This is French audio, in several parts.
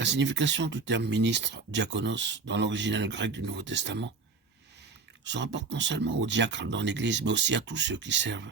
La signification du terme ministre, diakonos, dans l'original grec du Nouveau Testament, se rapporte non seulement aux diacres dans l'Église, mais aussi à tous ceux qui servent.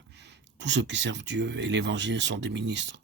Tous ceux qui servent Dieu et l'Évangile sont des ministres.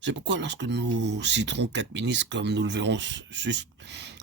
C'est pourquoi lorsque nous citerons 4 ministres, comme nous le verrons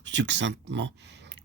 succinctement,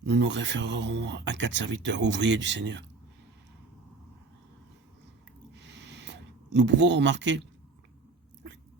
nous nous référerons à 4 serviteurs ouvriers du Seigneur. Nous pouvons remarquer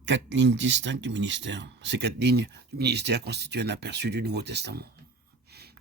4 lignes distinctes du ministère. Ces 4 lignes du ministère constituent un aperçu du Nouveau Testament.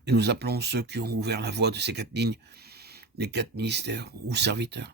Et nous appelons ceux qui ont ouvert la voie de ces 4 lignes les 4 ministères ou serviteurs.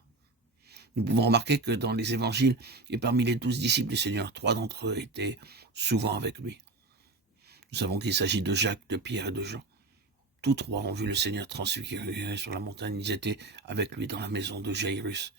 Nous pouvons remarquer que dans les évangiles et parmi les 12 disciples du Seigneur, 3 d'entre eux étaient souvent avec lui. Nous savons qu'il s'agit de Jacques, de Pierre et de Jean. Tous 3 ont vu le Seigneur transfiguré sur la montagne. Ils étaient avec lui dans la maison de Jairus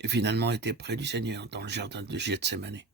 et finalement étaient près du Seigneur dans le jardin de Gethsémani.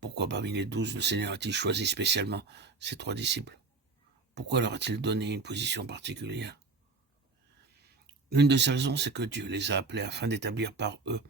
Pourquoi parmi les 12 le Seigneur a-t-il choisi spécialement ces 3 disciples? Pourquoi leur a-t-il donné une position particulière? L'une de ces raisons, c'est que Dieu les a appelés afin d'établir par eux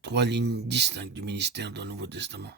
3 lignes distinctes du ministère dans le Nouveau Testament.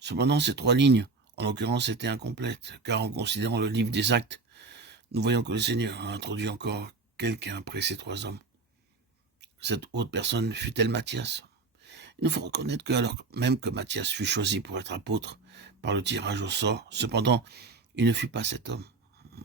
Cependant, ces 3 lignes, en l'occurrence, étaient incomplètes, car en considérant le livre des Actes, nous voyons que le Seigneur a introduit encore quelqu'un après ces 3 hommes. Cette autre personne fut-elle Matthias? Il nous faut reconnaître que, alors même que Matthias fut choisi pour être apôtre par le tirage au sort, cependant, il ne fut pas cet homme.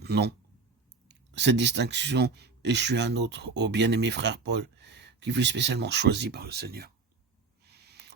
Non. Cette distinction échut à un autre, au bien-aimé frère Paul, qui fut spécialement choisi par le Seigneur.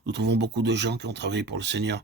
Nous trouvons beaucoup de gens qui ont travaillé pour le Seigneur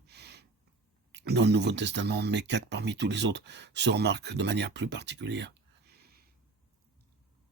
dans le Nouveau Testament, mais 4 parmi tous les autres se remarquent de manière plus particulière.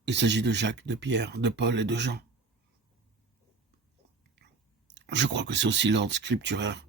Il s'agit de Jacques, de Pierre, de Paul et de Jean. Je crois que c'est aussi l'ordre scripturaire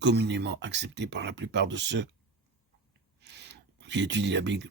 communément accepté par la plupart de ceux qui étudient la Bible.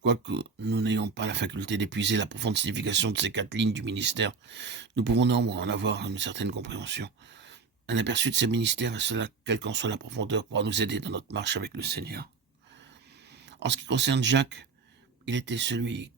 Quoique nous n'ayons pas la faculté d'épuiser la profonde signification de ces 4 lignes du ministère, nous pouvons néanmoins en avoir une certaine compréhension. Un aperçu de ces ministères, et cela, quelle qu'en soit la profondeur, pourra nous aider dans notre marche avec le Seigneur. En ce qui concerne Jacques, il était celui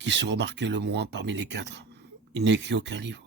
qui se remarquait le moins parmi les 4. Il n'a écrit aucun livre.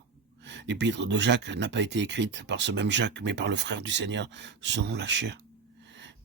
L'épître de Jacques n'a pas été écrite par ce même Jacques, mais par le frère du Seigneur, selon la chair.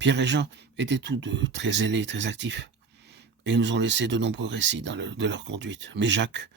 Pierre et Jean étaient tous deux très zélés, très actifs, et ils nous ont laissé de nombreux récits de leur conduite. Mais Jacques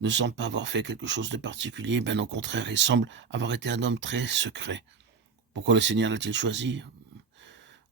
ne semble pas avoir fait quelque chose de particulier, bien au contraire, il semble avoir été un homme très secret. Pourquoi le Seigneur l'a-t-il choisi?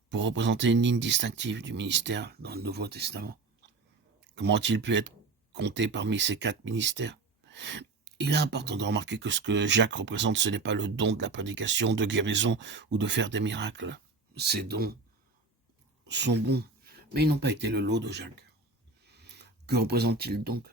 Pour représenter une ligne distinctive du ministère dans le Nouveau Testament. Comment a-t-il pu être compté parmi ces 4 ministères? Il est important de remarquer que ce que Jacques représente, ce n'est pas le don de la prédication, de guérison ou de faire des miracles. Ces dons sont bons, mais ils n'ont pas été le lot de Jacques. Que représente-t-il donc?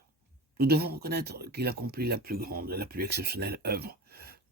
Nous devons reconnaître qu'il accomplit la plus grande et la plus exceptionnelle œuvre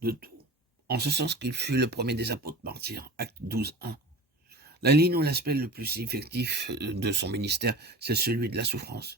de tout, en ce sens qu'il fut le premier des apôtres martyrs, Acte 12, 1. La ligne ou l'aspect le plus significatif de son ministère, c'est celui de la souffrance.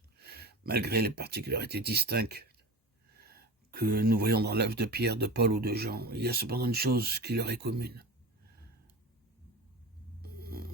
Malgré les particularités distinctes que nous voyons dans l'œuvre de Pierre, de Paul ou de Jean, il y a cependant une chose qui leur est commune.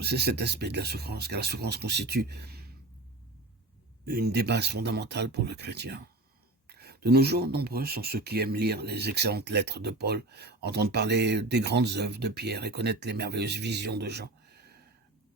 C'est cet aspect de la souffrance, car la souffrance constitue une des bases fondamentales pour le chrétien. De nos jours, nombreux sont ceux qui aiment lire les excellentes lettres de Paul, entendre parler des grandes œuvres de Pierre et connaître les merveilleuses visions de Jean.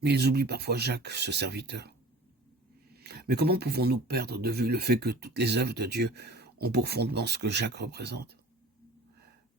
Mais ils oublient parfois Jacques, ce serviteur. Mais comment pouvons-nous perdre de vue le fait que toutes les œuvres de Dieu ont pour fondement ce que Jacques représente?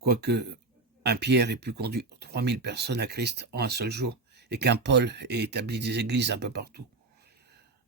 Quoique un Pierre ait pu conduire 3000 personnes à Christ en un seul jour, et qu'un Paul ait établi des églises un peu partout.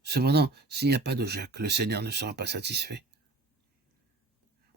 Cependant, s'il n'y a pas de Jacques, le Seigneur ne sera pas satisfait.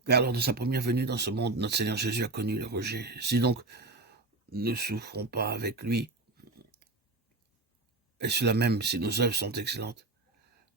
Car lors de sa première venue dans ce monde, notre Seigneur Jésus a connu le rejet. Si donc ne souffrons pas avec lui, et cela même si nos œuvres sont excellentes,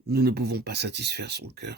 nous ne pouvons pas satisfaire son cœur.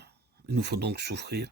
Il nous faut donc souffrir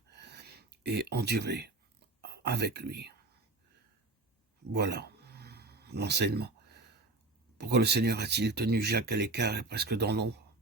et endurer avec lui. Voilà l'enseignement. Pourquoi le Seigneur a-t-il tenu Jacques à l'écart et presque dans l'ombre?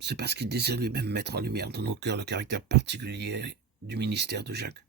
C'est parce qu'il désire lui-même mettre en lumière dans nos cœurs le caractère particulier du ministère de Jacques.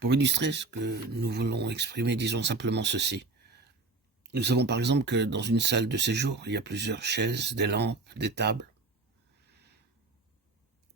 Pour illustrer ce que nous voulons exprimer, disons simplement ceci. Nous savons par exemple que dans une salle de séjour, il y a plusieurs chaises, des lampes, des tables.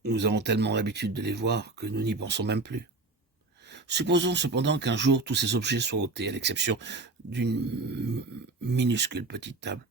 Nous avons tellement l'habitude de les voir que nous n'y pensons même plus. Supposons cependant qu'un jour tous ces objets soient ôtés, à l'exception d'une minuscule petite table.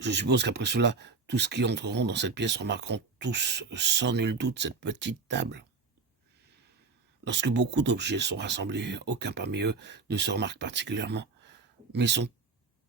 Je suppose qu'après cela, tous ceux qui entreront dans cette pièce remarqueront tous, sans nul doute, cette petite table. Lorsque beaucoup d'objets sont rassemblés, aucun parmi eux ne se remarque particulièrement, mais ils sont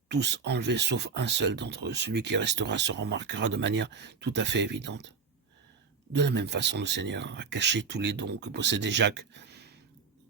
tous enlevés sauf un seul d'entre eux. Celui qui restera se remarquera de manière tout à fait évidente. De la même façon, le Seigneur a caché tous les dons que possédait Jacques,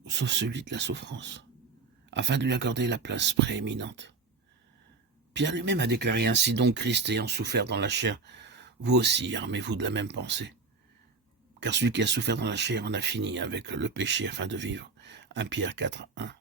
sauf celui de la souffrance, afin de lui accorder la place prééminente. Pierre lui-même a déclaré ainsi: donc Christ ayant souffert dans la chair, vous aussi armez-vous de la même pensée. Car celui qui a souffert dans la chair en a fini avec le péché afin de vivre. 1 Pierre 4, 1.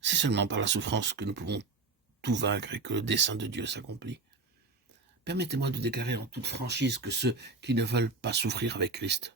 C'est seulement par la souffrance que nous pouvons tout vaincre et que le dessein de Dieu s'accomplit. Permettez-moi de déclarer en toute franchise que ceux qui ne veulent pas souffrir avec Christ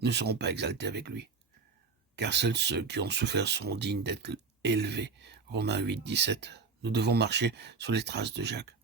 ne seront pas exaltés avec lui, car seuls ceux qui ont souffert seront dignes d'être élevés. Romains 8, 17. Nous devons marcher sur les traces de Jacques.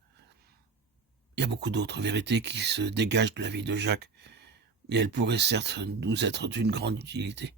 Il y a beaucoup d'autres vérités qui se dégagent de la vie de Jacques, et elles pourraient certes nous être d'une grande utilité.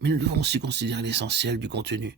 Mais nous devons aussi considérer l'essentiel du contenu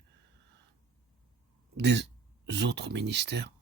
des autres ministères.